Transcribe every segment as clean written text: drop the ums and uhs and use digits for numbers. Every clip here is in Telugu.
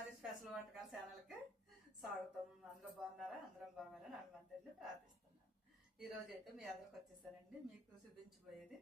మరి స్పెషల్ వంటకాల ఛానల్కి స్వాగతం. అందరూ బాగున్నారా? అందరం బాగున్నారని హనుమంతుడిని ప్రార్థిస్తున్నాను. ఈరోజు అయితే మీ అందరికి వచ్చేసానండి. మీకు చూపించబోయేది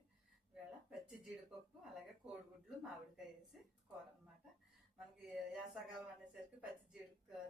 వేళ పచ్చి జీడిపప్పు అలాగే కోడిగుడ్లు మామిడికాయ వేసి కూర అనమాట. మనకి యాసకాలం అనేసరికి పచ్చి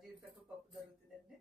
జీడిపప్పు పప్పు దొరుకుతుందండి.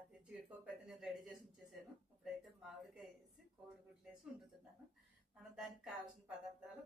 అది జీడిపప్పు అయితే నేను రెడీ చేసి ఉంచేసాను. ఇప్పుడైతే మామిడికాయ వేసి కోడిగుడ్లు వేసి వండుతున్నాను. మనం దానికి కావాల్సిన పదార్థాలు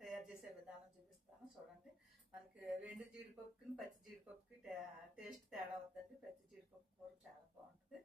తయారు చేసే విధానం చూపిస్తాను చూడండి. మనకి ఎండు జీడిపప్పుకి పచ్చి జీడిపప్పుకి టేస్ట్ తేడా అవుతుంది. పచ్చి జీడిపప్పు కూర చాలా బాగుంటుంది.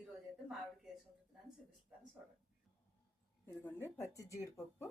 ఈరోజు అయితే మామిడికాయ వేసి వండుతున్నాను, చూపిస్తాను చూడండి. ఇదిగోండి పచ్చి జీడిపప్పు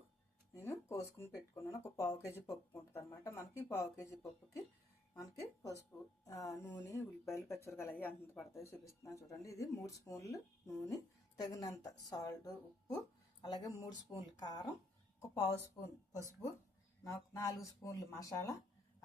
నేను కోసుకుని పెట్టుకున్నాను. ఒక పావు కేజీ పప్పు ఉంటుంది అనమాట. మనకి పావు కేజీ పప్పుకి మనకి పసుపు, నూనె, ఉల్లిపాయలు, పచ్చిమిరకాయలు అవి అంత పడతాయి చూపిస్తున్నాను చూడండి. ఇది 3 స్పూన్లు నూనె, తగినంత సాల్ట్, ఉప్పు, అలాగే 3 స్పూన్లు కారం, ఒక పావు స్పూన్ పసుపు, 4 స్పూన్లు మసాలా,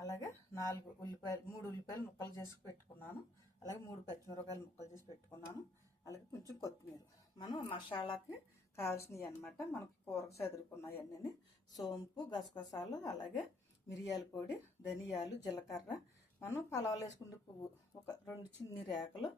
అలాగే 3 ఉల్లిపాయలు ముక్కలు చేసి పెట్టుకున్నాను, అలాగే 3 పచ్చిమిరకాయలు ముక్కలు చేసి పెట్టుకున్నాను, అలాగే కొంచెం కొత్తిమీర. మనం మసాలాకి కావాల్సినవి అనమాట. మనకు కూరకు చదువుకున్నాయి అన్నీ. సోంపు, గసగసాలు, అలాగే మిరియాల పొడి, ధనియాలు, జీలకర్ర, మనం పలావులు వేసుకుంటే పువ్వు, ఒక 2 చిన్ని రేకలు,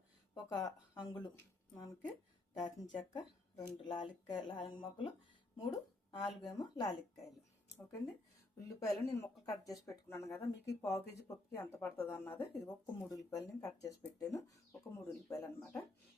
ఒక అంగుళం మనకి దాచిన చెక్క, 2 లాలింగ మొగ్గలు, 4 ఏమో లాలిక్కాయలు. ఓకే అండి. ఉల్లిపాయలు నేను ముక్క కట్ చేసి పెట్టుకున్నాను కదా. మీకు ఈ పావు కేజీ పప్పుకి ఎంత పడుతుంది అన్నది. ఇది ఒక 3 ఉల్లిపాయలు నేను కట్ చేసి పెట్టాను. ఒక 3 ఉల్లిపాయలు అనమాట.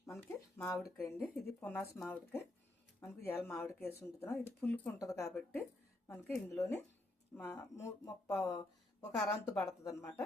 మనకి మామిడికాయ అండి. ఇది పునాస మామిడికాయ. మనకి ఇవాళ మామిడికాయ వేసి ఉంటున్నాం. ఇది పులుపు ఉంటుంది కాబట్టి మనకి ఇందులోనే ఒక అరంతు పడుతుంది అనమాట.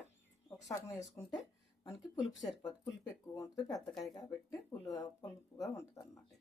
ఒక సగం వేసుకుంటే మనకి పులుపు సరిపోతుంది. పులుపు ఎక్కువ ఉంటుంది, పెద్దకాయ కాబట్టి పులుపుగా ఉంటుంది అనమాట.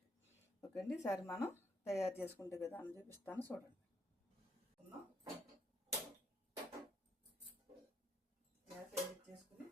ఓకే అండి. సరే మనం తయారు చేసుకుంటే విధానం చూపిస్తాను చూడండి. గ్యాస్ చేసుకుని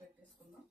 పెట్టేసుకుందాం.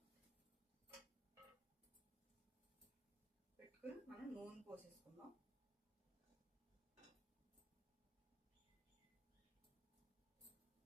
పెట్టుకుని మనం నూనె పోసేసుకుందాం.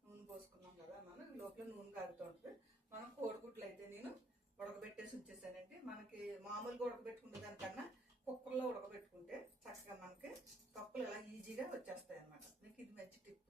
నూనె పోసుకున్నాం కదా. మనం లోపల నూనె కాగుతూ ఉంటుంది. మనం కోడిగుడ్లు అయితే నేను ఉడకబెట్టేసి ఉంచేసానండి. మనకి మామూలుగా ఉడకబెట్టుకునే దానికన్నా కుక్కర్లో ఉడకబెట్టుకుంటే చక్కగా మనకి పప్పులు ఇలా ఈజీగా వచ్చేస్తాయి అన్నమాట. మీకు ఇది మంచి టిప్.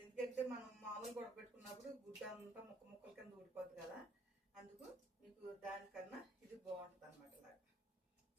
ఎందుకంటే మనం మామూలుగా ఉడకబెట్టుకున్నప్పుడు గుడ్డ అంతా ముక్కల కింద ఊడిపోద్ది కదా. అందుకు మీకు దానికన్నా ఇది బాగుంటుంది అన్నమాట. ఇలాగ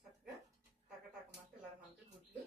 చక్కగా టకటకమంటే ఇలా మనకి గుడ్లు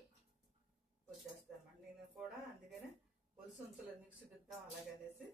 వచ్చేస్తాయి అన్నమాట. నేను కూడా అందుకనే ఒలుసు ఉంచలేదు, మీకు చూపిద్దాం అలాగనేసి.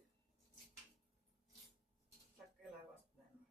చక్కగా ఇలాగ వస్తుంది అన్నమాట.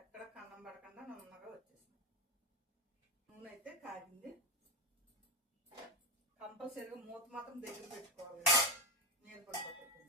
ఎక్కడ కన్నం పడకుండా నమ్మగా వచ్చేసింది. నూనె అయితే కాగింది. కంపల్సరీగా మూత మాత్రం దగ్గర పెట్టుకోవాలి, నీరు పడిపోతుంది.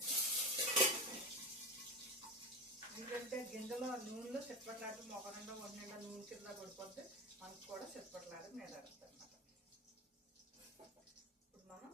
ఎందుకంటే గింజలో నూనెలో చిట్పట్లాడి మొగనిండా వండినిండా నూనె కింద పడిపోతే మనకు కూడా చిట్పట్లాడి మీద ఆడుతుంది అన్నమాట. ఇప్పుడు మనం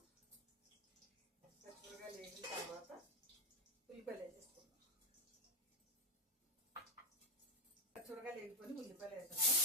పచ్చిమిరకాయలు వేగిన తర్వాత ఉల్లిపాయలు వేసేసుకుందాం. పచ్చిమిరకాయలు వేగిపోయి ఉల్లిపాయలు వేసేస్తాం.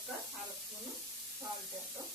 ఒక 1/2 స్పూను సాల్ట్ వేస్తాం.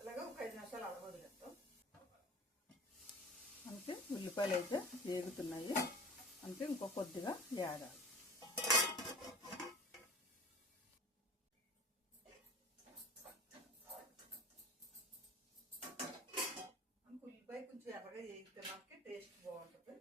అలాగే ఒక 5 నిమిషాలు అలా వదిలేస్తాం. అంటే ఉల్లిపాయలు అయితే వేగుతున్నాయి. అంటే ఇంకో కొద్దిగా వేగాలి. మనకు ఉల్లిపాయ కొంచెం ఎర్రగా వేగితే మనకి టేస్ట్ బాగుంటుంది.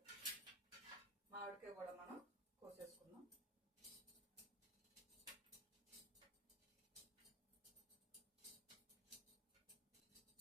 మామిడికాయ కూడా మనం కోసేసుకుందాం.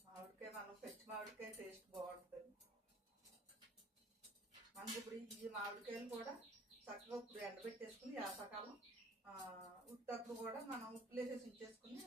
మామిడికాయ మనం పచ్చి మామిడికాయ టేస్ట్ బాగుంటుంది. మనకి ఇప్పుడు ఈ మామిడికాయలు కూడా చక్కగా ఇప్పుడు ఎండబెట్టేసుకుని యాసకాలం ఉత్తప్పుడు కూడా మనం ఉప్పులు వేసేసి ఉంచేసుకుని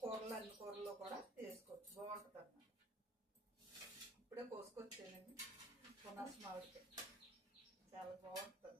కూరలు అన్ని కూరల్లో కూడా వేసుకోవచ్చు, బాగుంటుంది అన్నమాట. ఇప్పుడే కోసుకొచ్చానండి పునాస మామిడికాయ, చాలా బాగుంటుంది.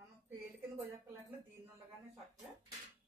మనం పేలు కింద కొయ్యక్కలేకుండా దీన్ని ఉండగానే చక్కగా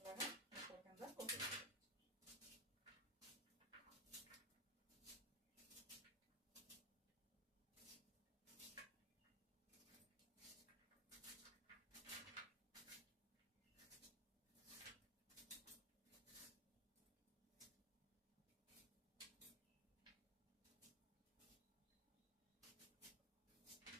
ఇలాగా కింద కొట్టుకోవచ్చు.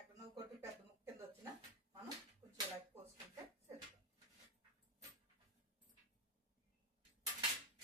ఎక్కడో ఒకటి పెద్ద ముక్క కింద వచ్చినా మనం కొంచెం ఇలా పోసుకుంటే సరిపోతుంది.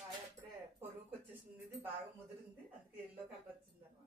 బాగా అప్పుడే పొరుగుకి వచ్చేసింది, ఇది బాగా ముదిరింది, అందుకే ఎల్లో కలర్ వచ్చింది అనమాట.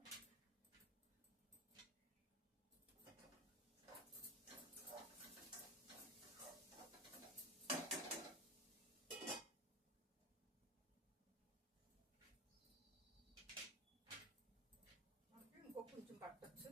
కొంచెం పట్టచ్చు.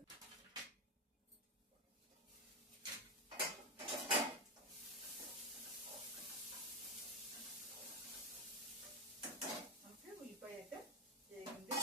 మనకి ఉల్లిపాయ అయితే వేగింది.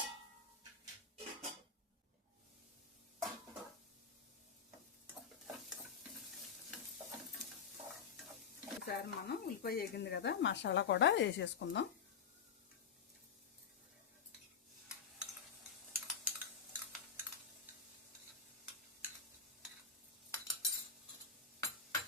ఈసారి మనం ఉల్లిపాయ వేగింది కదా, మసాలా కూడా వేసేసుకుందాం.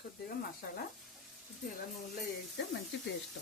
కొద్దిగా మసాలా కొద్దిగా ఇలా నూనెలో వేగితే మంచి టేస్ట్.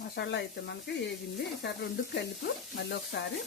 మసాలా అయితే మనకి వేగింది. ఈసారి రెండు కలిపి మళ్ళీ ఒకసారి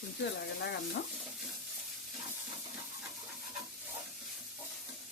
కొంచెం ఇలాగ అన్నాం.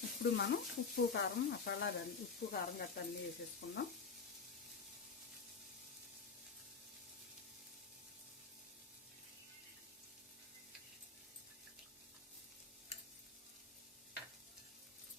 ఇప్పుడు మనం ఉప్పు కారం మసాలా ఉప్పు కారం గట్ట అన్నీ వేసేసుకుందాం.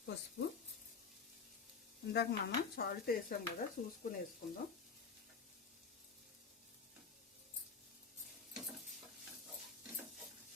పసుపు ఇందాక మనం సాల్ట్ వేసాం కదా, చూసుకుని వేసుకుందాం.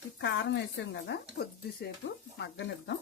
ఈ కారం వేసాం కదా, కొద్దిసేపు మగ్గనిద్దాం.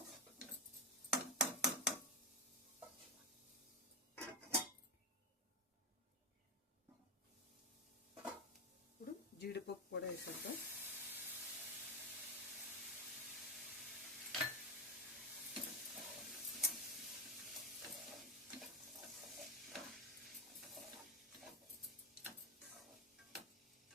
ఇప్పుడు జీడిపప్పు కూడా వేసేద్దాం.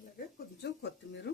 అలాగే కొంచెం కొత్తిమీర,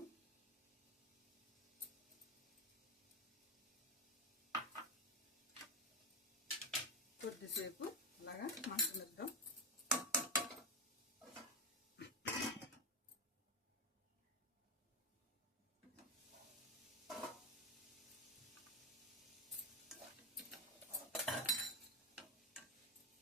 కొద్దిసేపు అలాగా మగ్గనిద్దాం.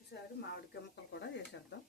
ఈసారి మామిడికాయ ముక్కలు కూడా వేసేద్దాం.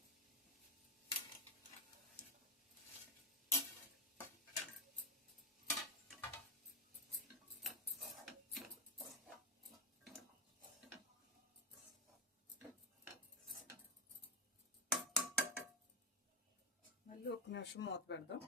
మళ్ళీ ఒక నిమిషం మూత పెడదాం.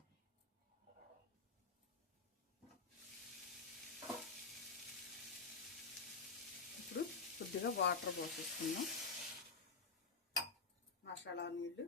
ఇప్పుడు కొద్దిగా వాటర్ పోసేసుకుందాం. మసాలా నీళ్ళు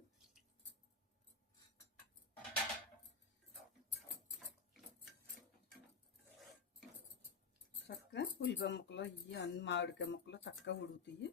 చక్కగా ఉల్లిపాయ ముక్కలు ఇవి అన్ని మామిడికాయ ముక్కలు చక్కగా ఉడుకుతాయి.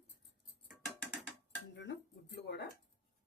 ఇందులో గుడ్లు కూడా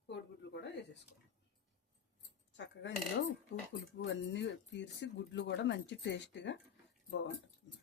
కోడిగుడ్లు కూడా వేసేసుకోవాలి. చక్కగా ఇందులో ఉప్పు పులుపు అన్నీ తీర్చి గుడ్లు కూడా మంచి టేస్ట్గా బాగుంటుంది.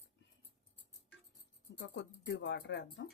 ఇంకా కొద్ది వాటర్ వేద్దాం.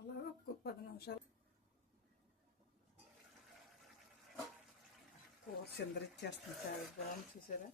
అలాగే ఒక 10 నిమిషాలు కూర చిందరిచ్చేస్తుంది. చాలా బాగుంది చూసారా.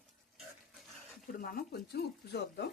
ఇప్పుడు మనం కొంచెం ఉప్పు చూద్దాం.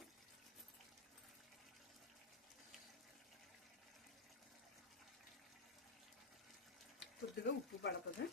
కొద్దిగా ఉప్పు పడుతుంది.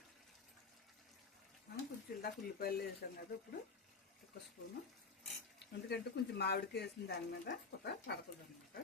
మనం కొంచెం ఇందాక ఉల్లిపాయలు వేసాం కదా, ఇప్పుడు ఒక స్పూను, ఎందుకంటే కొంచెం మామిడికి వేసిన దాని మీద ఒక పడుతుంది అన్నమాట.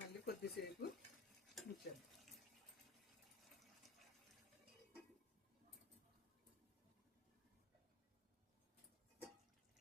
మళ్ళీ కొద్దిసేపు ఉంచాం.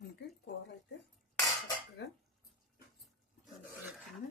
మనకి కూర అయితే చక్కగా వచ్చింది.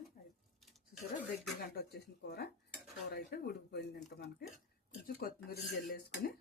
చూసారా, దగ్గర గంట వచ్చేసిన కూర అయితే ఉడికిపోయింది. ఇంకా మనకి కొంచెం కొత్తిమీర జల్లేసుకుని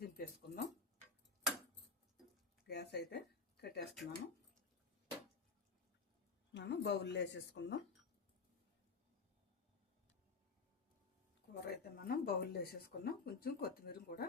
దింపేసుకుందాం. గ్యాస్ అయితే కట్టేస్తున్నాను. మనం బౌల్లో వేసేసుకుందాం. కూర అయితే మనం బౌల్లో వేసేసుకున్నాం. కొంచెం కొత్తిమీర కూడా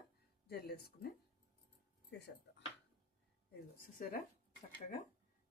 జల్లేసుకుని చేసేద్దాం. ఇది చూసారా, చక్కగా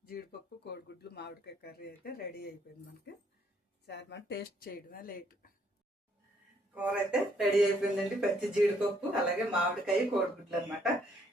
జీడిపప్పు కోడిగుడ్లు మామిడికాయ కర్రీ అయితే రెడీ అయిపోయింది. మనకి సరే మనం టేస్ట్ చేయడమే లేట్. కూర అయితే రెడీ అయిపోయిందండి. పచ్చి జీడిపప్పు అలాగే మామిడికాయ కోడిగుడ్లు అనమాట.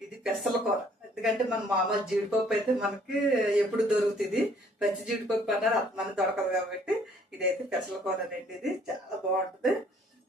ఇది పెసల కూర. ఎందుకంటే మన మామూలు జీడిపప్పు అయితే మనకి ఎప్పుడు దొరుకుతుంది, పచ్చి జీడిపప్పు అన్నారు మనకి దొరకదు కాబట్టి ఇదైతే పెసల కూర అనేది. ఇది చాలా బాగుంటుంది.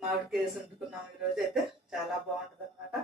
మామిడికాయ వేసి వండుకున్నాం ఈరోజు అయితే. చాలా బాగుంటుంది అనమాట.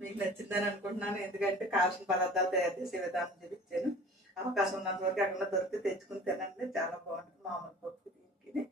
మీకు నచ్చిందని అనుకుంటున్నాను. ఎందుకంటే కావాల్సిన పదార్థాలు తయారు చేసే విధానం చూపించాను. అవకాశం ఉన్నంత వరకు అక్కడ దొరికితే తెచ్చుకుని తినండి. చాలా బాగుంటుంది మామూలు పప్పు దీనికి.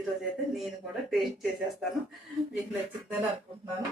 ఈరోజు అయితే నేను కూడా టేస్ట్ చేసేస్తాను. మీకు నచ్చిందని అనుకుంటున్నాను.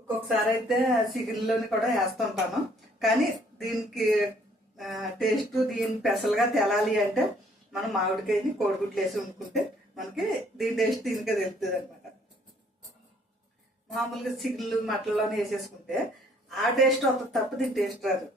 ఒక్కొక్కసారి అయితే చికెన్లోని కూడా వేస్తుంటాను. కానీ దీనికి టేస్ట్ దీని స్పెషల్గా తెలాలి అంటే మనం మామిడికాయని కోడిగుడ్లు వేసి వండుకుంటే మనకి దీని టేస్ట్ దీనికే తెలుస్తుంది అనమాట. మామూలుగా చికెన్లు మటన్లోనే వేసేసుకుంటే ఆ టేస్ట్ వస్తుంది తప్ప దీని టేస్ట్ రాదు.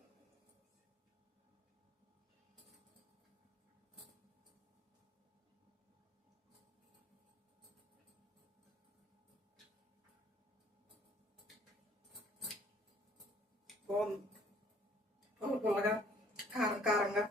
బాగుంది, పుల్ల పుల్లగా, కారం కారంగా.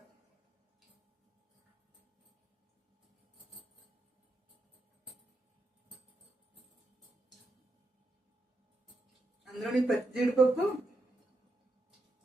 అందులో పచ్చి జీడిపప్పు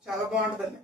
చాలా బాగుంటుందండి.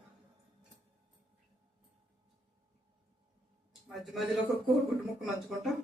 మధ్య మధ్యలో ఒక కోడిగుడ్డు ముక్క నంచుకుంటాం.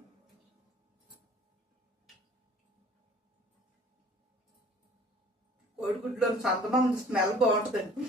కోడిగుడ్లో సంతమం స్మెల్ బాగుంటుందండి.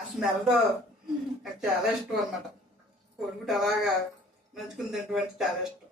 ఆ స్మెల్తో నాకు చాలా ఇష్టం అనమాట. కోడిగుడ్డు అలాగా నంచుకుని తింటే చాలా ఇష్టం.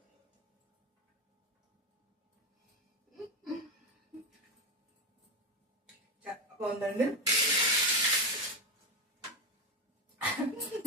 బాగుందండి.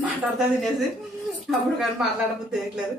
మాట్లాడుతా తినేసి అప్పుడు కానీ మాట్లాడకపోతే తెలియట్లేదు.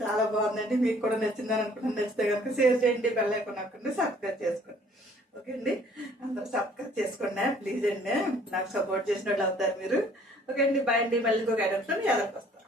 చాలా బాగుందండి. మీకు కూడా నచ్చిందని అనుకుంటున్నాను. నచ్చితే కనుక షేర్ చేయండి, బెల్ ఐకాన్ నొక్కండి, సబ్స్క్రైబ్ చేసుకోండి. ఓకే అండి, అందరూ సబ్స్క్రైబ్ చేసుకోండి ప్లీజ్ అండి. నాకు సపోర్ట్ చేసినట్లు అవుతారు మీరు. ఓకే అండి, బాయ్ అండి. మళ్ళీ ఇంకొక ఐటమ్స్లో మీ ఎదురుకు వస్తాను.